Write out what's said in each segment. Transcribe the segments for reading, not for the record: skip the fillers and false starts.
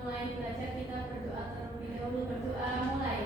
mulai belajar kita berdoa terlebih dahulu. Berdoa mulai.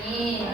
Nih,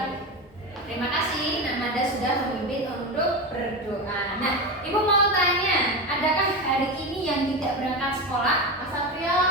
terima kasih Namada sudah memimpin untuk berdoa. Nah, Ibu mau tanya, adakah hari ini yang tidak berangkat sekolah? Mas Satrio.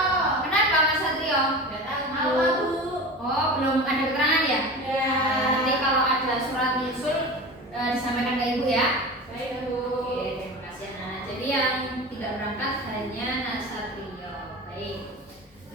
Kenapa Mas Satrio? Nggak tahu Bu. Oh, belum ada keterangan ya? Ya. Nanti kalau ada surat menyusul disampaikan ke Ibu ya. Baik Bu. Oke, terima kasih anak-anak. Jadi yang tidak berangkat hanya Nasatrio. Baik.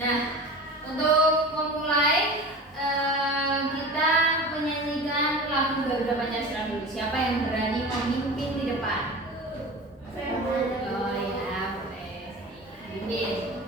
Nah, untuk memulai kita menyanyikan lagu Garuda Pancasila dulu. Siapa yang berani memimpin di depan? Saya Oh ya, boleh. Pimpin.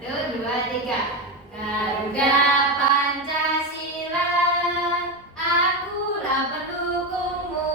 1, 2, 3. Garuda Pancasila, akulah pendukungmu.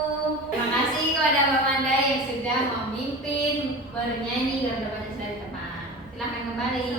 Terima kasih kepada Mbak Manda yang sudah memimpin bernyanyi Garuda Pancasila di depan. Silahkan kembali.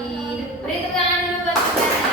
Beri tepuk tangan dulu buat saudara.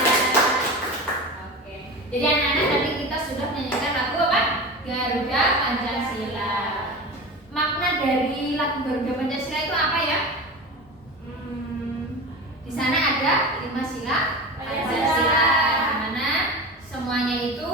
Oke. Jadi anak-anak tadi kita sudah menyanyikan lagu apa? Garuda Pancasila. Makna dari lagu Garuda Pancasila itu apa ya? Di sana ada 5 sila Pancasila, di mana semuanya itu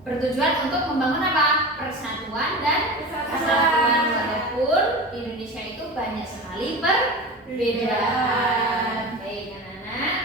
bertujuan untuk membangun apa? Persatuan dan kesatuan. Walaupun di Indonesia itu banyak sekali perbedaan. Baik anak-anak.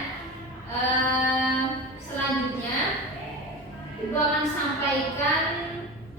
Selanjutnya Ibu akan sampaikan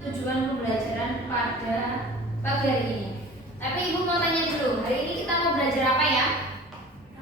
tujuan pembelajaran pada pagi hari ini. Tapi Ibu mau tanya dulu, hari ini kita mau belajar apa ya?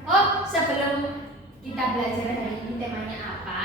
Oh, sebelum kita belajar hari ini temanya apa?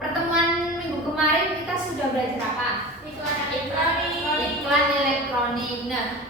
Pertemuan minggu kemarin kita sudah belajar apa? Iklan elektronik. Iklan elektronik. Nah,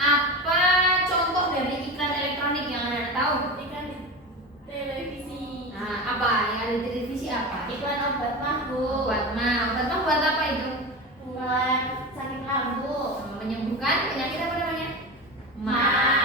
apa contoh dari iklan elektronik yang Anda tahu? Iklan di televisi. Nah, apa? Yang ada di televisi apa? Iklan obat mah Bu. Obat mah. Obat mah buat apa itu? Buat sakit lambung. Menyembuhkan penyakit apa namanya? Mah.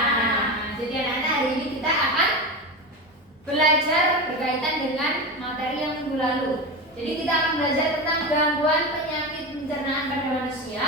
Jadi anak-anak hari ini kita akan belajar berkaitan dengan materi yang minggu lalu. Jadi kita akan belajar tentang gangguan penyakit pencernaan pada manusia.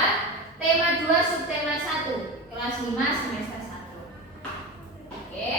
Tema 2 subtema 1 kelas 5 semester 1. Oke.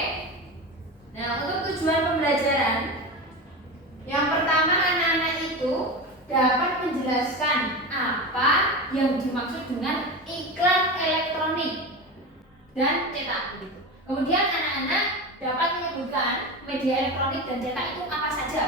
Nah, untuk tujuan pembelajaran yang pertama anak-anak itu dapat menjelaskan apa yang dimaksud dengan iklan elektronik dan cetak. Kemudian anak-anak dapat menyebutkan media elektronik dan cetak itu apa saja.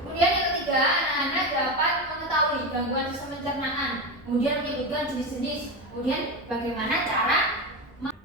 Kemudian yang ketiga, anak-anak dapat mengetahui gangguan sistem pencernaan, kemudian menyebutkan jenis-jenis, kemudian bagaimana cara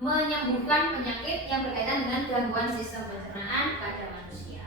menyembuhkan penyakit yang berkaitan dengan gangguan sistem pencernaan pada manusia.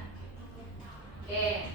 Oke.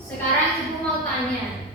Sekarang Ibu mau tanya,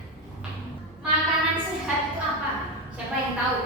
makanan sehat itu apa? Siapa yang tahu?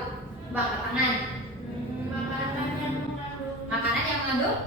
Mbak tangan. Makanan yang mengandung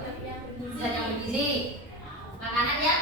zat yang bergizi. Makanan yang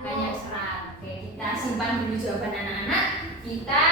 banyak serat. Oke, kita simpan dulu jawaban anak-anak. Kita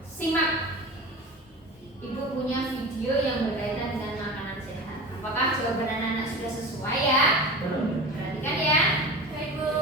simak. Ibu punya video yang berkaitan dengan makanan sehat. Apakah jawaban anak-anak sudah sesuai ya? Perhatikan ya. Baik Bu.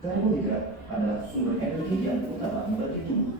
Karbohidrat adalah sumber energi yang utama bagi tubuh.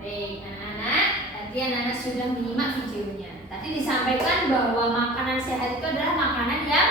Baik, anak-anak, tadi anak-anak sudah menyimak videonya. Tadi disampaikan bahwa makanan sehat itu adalah makanan yang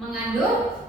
mengandung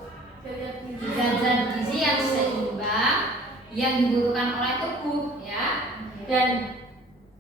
zat-zat gizi yang seimbang yang dibutuhkan oleh tubuh, ya. Dan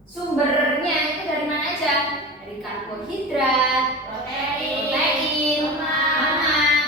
sumbernya itu dari mana aja? Dari karbohidrat, protein, lemak,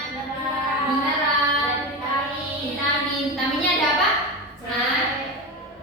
mineral, vitamin. Vitaminnya ada apa?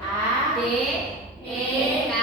A, D, E, K.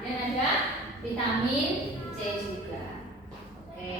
Kemudian ada vitamin C juga. Oke.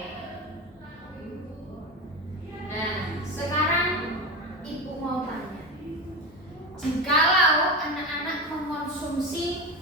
Nah, sekarang Ibu mau tanya, jikalau anak-anak mengkonsumsi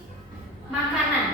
makanan,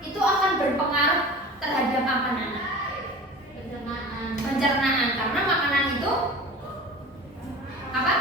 itu akan berpengaruh terhadap apa anak? Pencernaan. Karena makanan itu apa?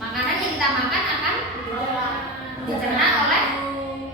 Makanan yang kita makan akan dicerna oleh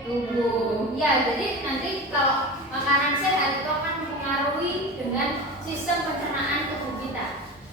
tubuh. Ya, jadi nanti kalau makanan sehat itu akan mempengaruhi dengan sistem pencernaan tubuh kita.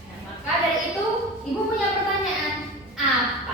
Nah, maka dari itu Ibu punya pertanyaan, apa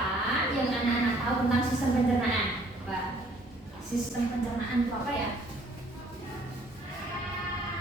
sistem pencernaan itu apa ya?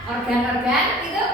Organ-organ gitu?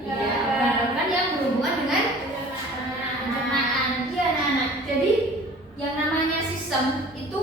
Iya, organ-organ yang berhubungan dengan pencernaan. Iya, anak-anak. Jadi yang namanya sistem itu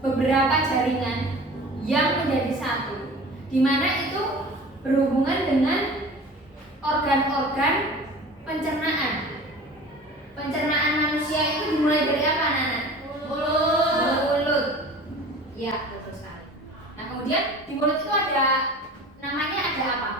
beberapa jaringan yang menjadi satu, di mana itu berhubungan dengan organ-organ pencernaan. Pencernaan manusia itu dimulai dari apa, anak-anak? Mulut. Ya, betul sekali. Nah, kemudian di mulut itu ada namanya ada apa?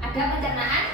Ada pencernaan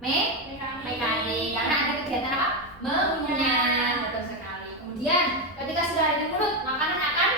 mekanik, karena ada kegiatan apa? Mengunyah. Betul sekali. Kemudian ketika sudah ada di mulut, makanan akan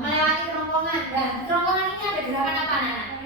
melewati kerongkongan. Dan kerongkongan ini ada gerakan apa, anak-anak?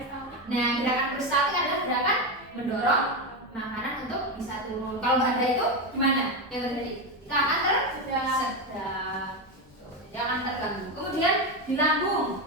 Nah, gerakan peristaltik adalah gerakan mendorong makanan untuk bisa turun. Kalau nggak ada itu gimana yang terjadi? Kita akan tersedak, tidak akan terganggu. Kemudian di lambung,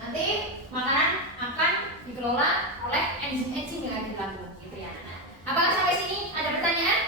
nanti makanan akan dikelola oleh enzim-enzim yang ada di lambung, gitu ya, anak. Apakah sampai sini ada pertanyaan?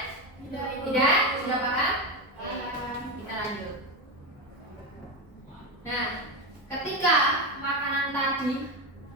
Tidak? Sudah paham? Kita lanjut. Nah, ketika makanan tadi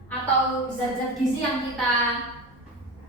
atau zat-zat gizi yang kita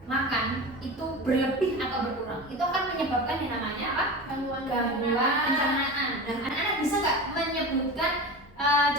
makan itu berlebih atau berkurang, itu akan menyebabkan yang namanya apa? Gangguan pencernaan. Dan anak-anak bisa nggak menyebutkan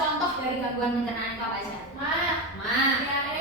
contoh dari gangguan pencernaan itu apa aja?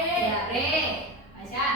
Diare, baca,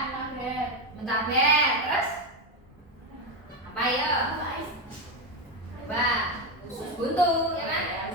mentabek, terus apa ya? Coba, usus buntu, ya kan?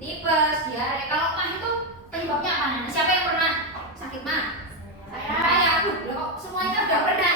Tipes, diare. Kalau mah itu penyebabnya apa? Siapa yang pernah sakit mah? Saya. Kok semuanya udah pernah?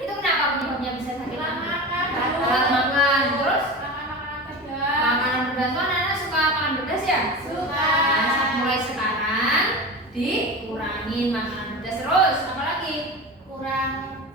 Itu kenapa penyebabnya bisa sakit? Telat makan. Terus? Makanan pedas. Anak suka makan pedas ya? Suka. Nah, mulai sekarang dikurangin makanan pedas terus. Apalagi? Kurang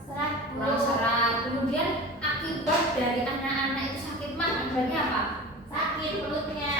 serat. Kemudian akibat dari anak-anak itu sakit mah akibatnya apa? Sakit perutnya.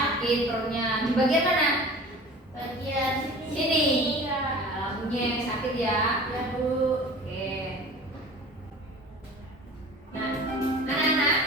Di bagian mana? Bagian sini. Lambungnya yang sakit ya. Ya, Bu. Oke. Nah, anak-anak,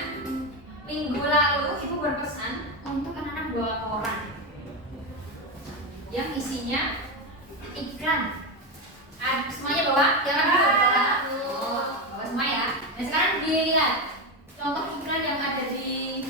minggu lalu Ibu berpesan untuk anak-anak bawa koran yang isinya iklan. Semuanya bawa? Jangan bawa. Bawa semua ya. Nah, sekarang dilihat contoh iklan yang ada di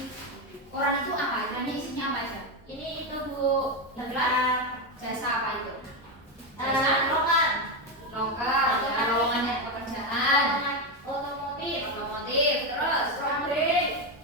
koran itu apa? Iklannya isinya apa aja? Ini itu, Bu. Iklan jasa apa itu? Loker, lowongan pekerjaan, otomotif, terus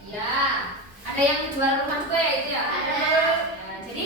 ya, ada yang jual rumah juga ya itu ya? Ada. Ya, jadi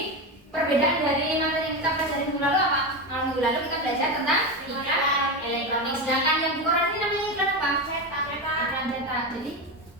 perbedaan dari materi yang kita pelajari minggu lalu apa? Kalau minggu lalu kita belajar tentang iklan elektronik, sedangkan yang di koran ini namanya iklan apa? Iklan cetak. Jadi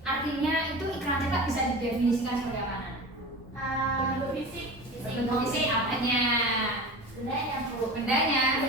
artinya itu iklan cetak bisa didefinisikan sebagai apa? Bentuk fisik apanya? Bendanya.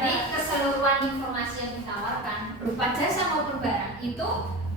Jadi keseluruhan informasi yang ditawarkan berupa jasa maupun barang itu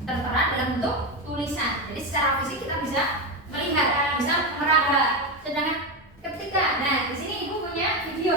tertera dalam bentuk tulisan. Jadi secara fisik kita bisa melihat, bisa meraba. Sedangkan ketika, nah di sini Ibu punya video.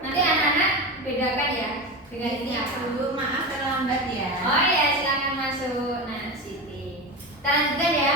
Nanti anak-anak bedakan ya dengan ini apa? Maaf terlambat ya. Oh ya, silakan masuk. Nah, Siti. Kita lanjutkan ya.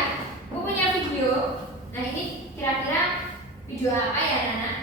Ibu punya video. Nah ini kira-kira video apa ya, anak-anak?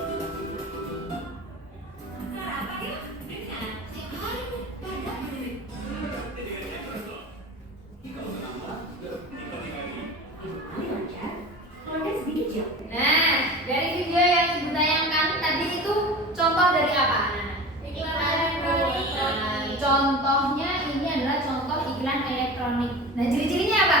Nah, dari video yang Ibu tayangkan tadi itu contoh dari apa, anak-anak? Iklan elektronik. Nah, contohnya ini adalah contoh iklan elektronik. Nah, ciri-cirinya apa?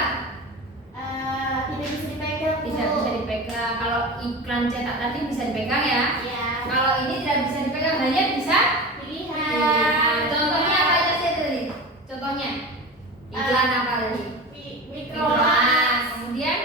Tidak bisa dipegang. Tidak bisa dipegang. Kalau iklan cetak tadi bisa dipegang ya. Iya. Kalau ini tidak bisa dipegang, hanya bisa dilihat. Contohnya apa aja sih tadi? Contohnya iklan apa tadi? Mikromas. Kemudian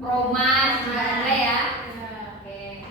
Romas juga ada ya. Oke.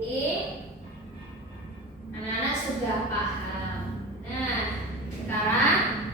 Ini anak-anak sudah paham. Nah, sekarang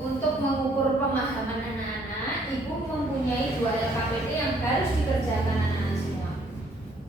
untuk mengukur pemahaman anak-anak, Ibu mempunyai 2 LKPD yang harus dikerjakan anak-anak semua.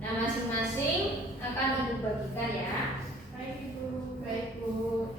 Nah, masing-masing akan Ibu bagikan ya. Baik, Bu.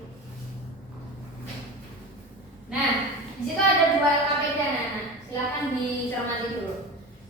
Nah, di situ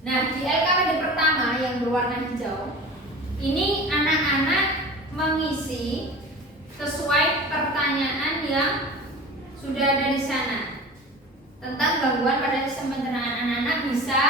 Nah, di LKPD pertama yang berwarna hijau, ini anak-anak mengisi sesuai pertanyaan yang sudah ada di sana tentang gangguan pada sistem pencernaan. Anak-anak bisa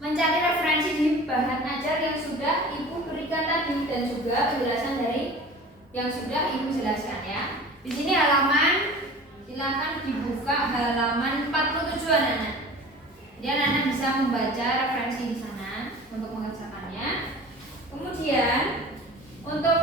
mencari referensi di bahan ajar yang sudah Ibu berikan tadi dan juga penjelasan dari yang sudah Ibu jelaskan ya. Di sini halaman, silakan dibuka halaman 47 anak-anak. Jadi anak-anak bisa membaca referensi di sana untuk mengerjakannya. Kemudian untuk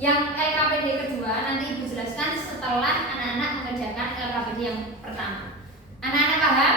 yang LKPD kedua nanti Ibu jelaskan setelah anak-anak mengerjakan LKPD yang pertama. Anak-anak paham?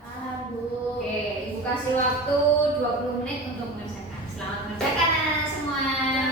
Paham, Bu. Oke, Ibu kasih waktu 20 menit untuk mengerjakan. Selamat mengerjakan anak-anak semua.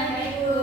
Ibu.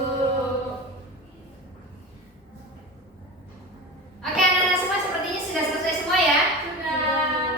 Oke, anak-anak semua sepertinya sudah selesai semua ya? Sudah.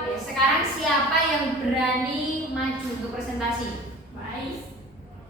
Oke, sekarang siapa yang berani maju untuk presentasi? Baik.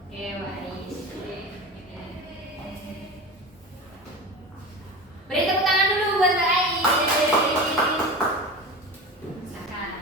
Oke, baik. Beri tepuk tangan dulu buat Mbak Ais. Silakan.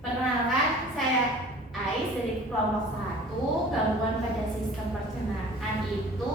Perkenalkan, saya Ais dari kelompok 1. Gangguan pada sistem pencernaan itu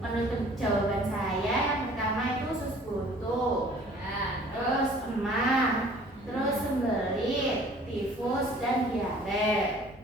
menurut jawaban saya yang pertama itu usus buntu, Ya. terus emah, terus sembelit, tifus dan diare.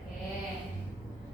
Oke.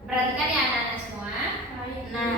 Perhatikan ya anak-anak semua. Baik. Nah,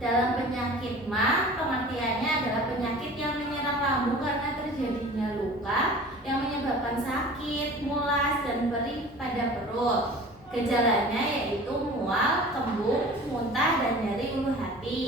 dalam penyakit mah pengertiannya adalah penyakit yang menyerang lambung karena terjadinya luka yang menyebabkan sakit, mulas, dan perih pada perut. Gejalanya yaitu mual, kembung, muntah, dan nyeri ulu hati.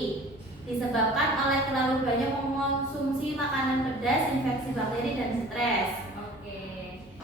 Disebabkan oleh terlalu banyak mengonsumsi makanan pedas, infeksi bakteri, dan stres. Oke.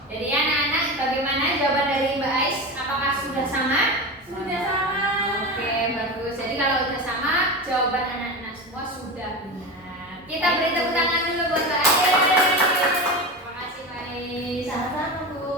Jadi anak-anak bagaimana jawaban dari Mbak Ais? Apakah sudah sama? Sudah sama. Oke, bagus. Jadi kalau sudah sama, jawaban anak-anak semua sudah benar. Kita beri tepuk tangan dulu buat Mbak Ais. Terima kasih Mbak Ais. Sama-sama, Bu.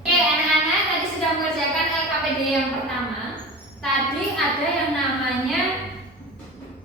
Oke, anak-anak tadi sudah mengerjakan LKPD yang pertama. Tadi ada yang namanya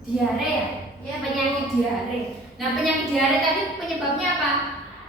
diare ya? Ya, Penyakit diare. Nah, penyakit diare tadi penyebabnya apa?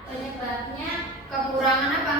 penyebabnya Kekurangan apa?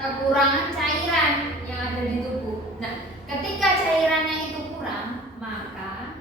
Kekurangan cairan yang ada di tubuh. Nah, ketika cairannya itu kurang, maka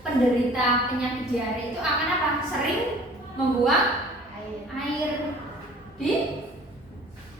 penderita penyakit diare itu akan apa? Sering membuang air air di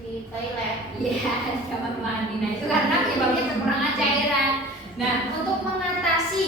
toilet. ya di kamar mandi. Nah, itu karena penyebabnya kekurangan cairan. Nah, untuk mengatasi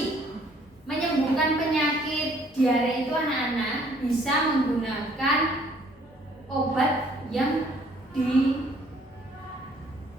menyembuhkan penyakit diare itu anak-anak bisa menggunakan obat yang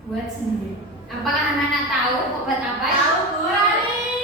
dibuat sendiri. Apakah anak-anak tahu obat apa? Tahu, Bu.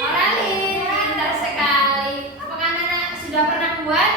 Oralin, pintar sekali. Apakah anak-anak sudah pernah membuat?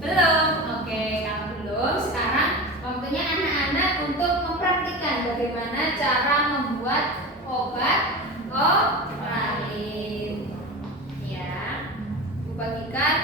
Belum. Oke, kalau belum, sekarang waktunya anak-anak untuk mempraktikkan bagaimana cara membuat obat oralin. Ya, Bu bagikan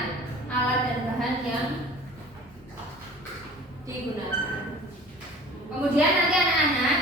alat dan bahan yang digunakan. Kemudian nanti anak-anak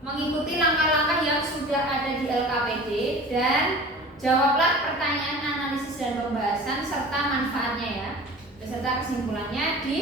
mengikuti langkah-langkah yang sudah ada di LKPD dan jawablah pertanyaan analisis dan pembahasan serta manfaatnya ya, beserta kesimpulannya di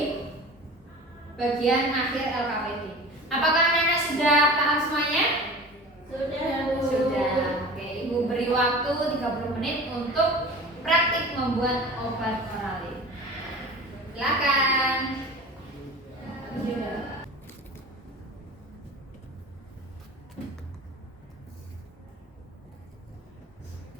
bagian akhir LKPD. Apakah anak-anak sudah paham semuanya? Sudah, Bu. Sudah. Oke, Ibu beri waktu 30 menit untuk praktik membuat obat oralin. Silakan.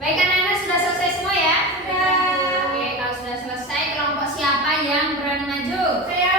Baik anak-anak sudah selesai semua ya? Sudah. Oke, kalau sudah selesai kelompok siapa yang berani maju? Saya.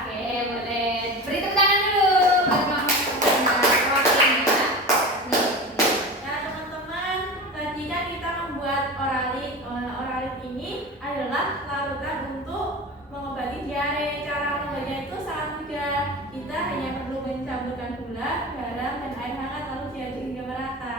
Oke, boleh. Beri tepuk tangan dulu buat kelompok yang perwakilan kita. Nih. Nah, teman-teman, tadi kan kita membuat oralin. Oralin ini adalah larutan untuk mengobati diare. Cara mengobatinya itu sangat mudah. Kita hanya perlu mencampurkan gula, garam, dan air hangat lalu diaduk hingga merata.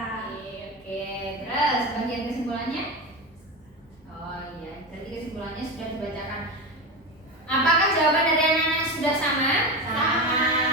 Oke, terus bagian kesimpulannya? Oh iya, jadi kesimpulannya sudah dibacakan. Apakah jawaban dari anak-anak sudah sama? Sama.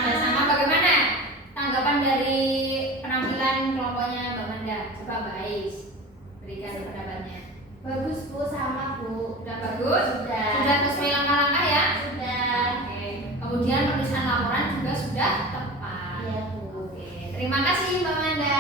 Bagaimana pendapatnya? Bagus Bu, sama Bu. Sudah bagus? Sudah sesuai langkah-langkah ya? Sudah. Oke. Kemudian penulisan laporan juga sudah tepat. Iya Bu. Oke. Terima kasih Mbak Manda.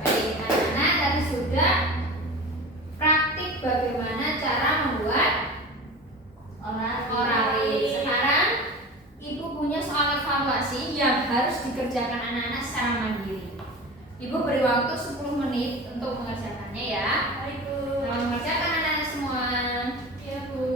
Baik, anak-anak tadi sudah praktik bagaimana cara membuat oralit. Sekarang Ibu punya soal evaluasi yang harus dikerjakan anak-anak secara mandiri. Ibu beri waktu 10 menit untuk mengerjakannya ya. Baik Bu. Selamat mengerjakan anak-anak semua. Iya Bu.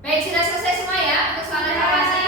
Baik, sudah selesai semua ya untuk soal Sudah. evaluasi.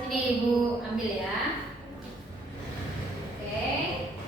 Sini Ibu ambil ya. Oke,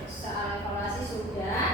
soal evaluasi sudah.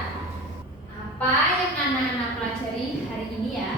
Apa yang anak-anak pelajari hari ini ya?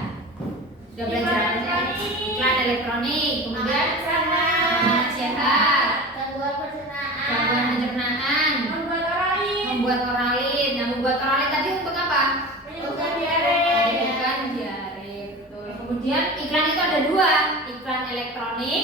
Sudah belajar apa aja? Iklan elektronik, kemudian makanan sehat, Gangguan pencernaan. gangguan pencernaan, Membuat oralit. membuat oralit. Nah, membuat oralit tadi untuk apa? Menyembuhkan diare. Menyembuhkan diare, betul. Kemudian iklan itu ada dua, iklan elektronik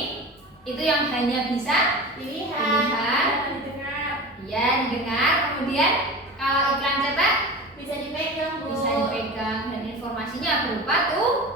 itu yang hanya bisa Dilihat. Dan didengar. ya didengar. Kemudian kalau iklan cetak Bisa dipegang Bu. bisa dipegang dan informasinya berupa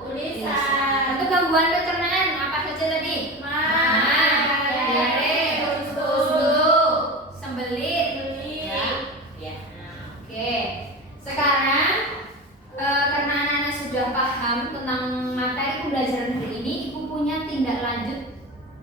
Tulisan. Untuk gangguan pencernaan apa saja tadi? Diare, usus bulu, sembelit. Ya. Oke. Sekarang karena anak-anak sudah paham tentang materi pembelajaran hari ini, Ibu punya tindak lanjut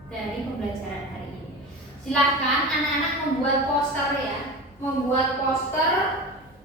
dari pembelajaran hari ini. Silahkan anak-anak membuat poster ya, membuat poster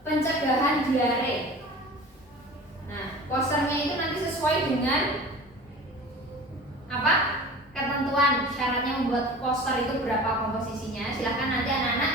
pencegahan diare. Nah, posternya itu nanti sesuai dengan apa? Ketentuan syaratnya membuat poster itu berapa komposisinya. Silahkan nanti anak-anak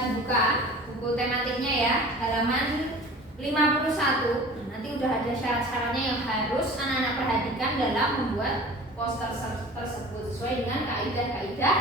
dibuka buku tematiknya ya, halaman 51. Nah, nanti udah ada syarat-syaratnya yang harus anak-anak perhatikan dalam membuat poster tersebut sesuai dengan kaidah-kaidah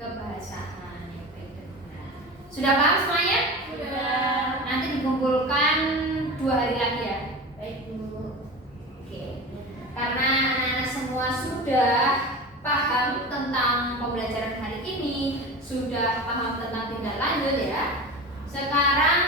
kebahasaan. Sudah paham semuanya? Sudah. Nanti dikumpulkan 2 hari lagi ya. Baik Bu. Oke. Karena anak-anak semua sudah paham tentang pembelajaran hari ini, sudah paham tentang tindak lanjut ya. Sekarang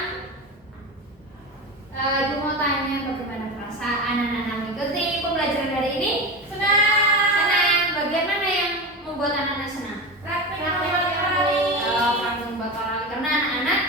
Ibu mau tanya bagaimana perasaan anak-anak mengikuti pembelajaran hari ini? Senang. Senang. Bagaimana yang membuat anak-anak senang? Praktek Praktek membuat yang oralit. Praktek membuat oralit karena anak-anak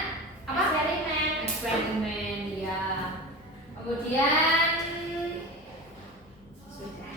apa? Eksperimen. Eksperimen ya. Kemudian sudah.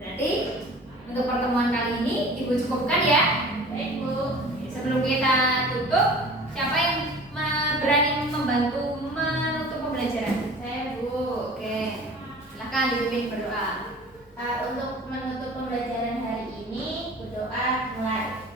Berarti untuk pertemuan kali ini Ibu cukupkan ya. Baik Bu. Sebelum kita tutup, siapa yang berani membantu menutup pembelajaran? Saya Bu. Oke, silakan dipimpin berdoa. Untuk menutup pembelajaran hari ini, berdoa mulai.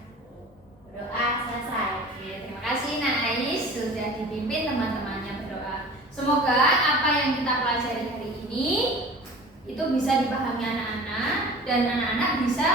Berdoa selesai. Oke, terima kasih Nak Ais sudah dipimpin teman-temannya berdoa. Semoga apa yang kita pelajari hari ini itu bisa dipahami anak-anak dan anak-anak bisa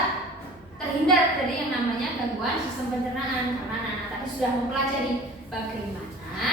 terhindar dari yang namanya gangguan sistem pencernaan karena anak-anak tadi sudah mempelajari bagaimana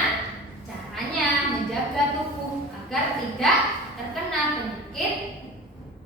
caranya menjaga tubuh agar tidak terkena penyakit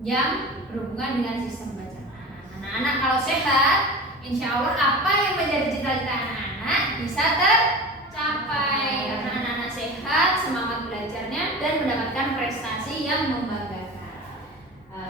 yang berhubungan dengan sistem pencernaan. Anak-anak kalau sehat, insya Allah apa yang menjadi cita-cita anak-anak bisa tercapai karena anak-anak sehat, semangat belajarnya dan mendapatkan prestasi yang membanggakan.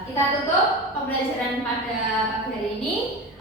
Kita tutup pembelajaran pada pagi hari ini.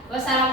Wassalamualaikum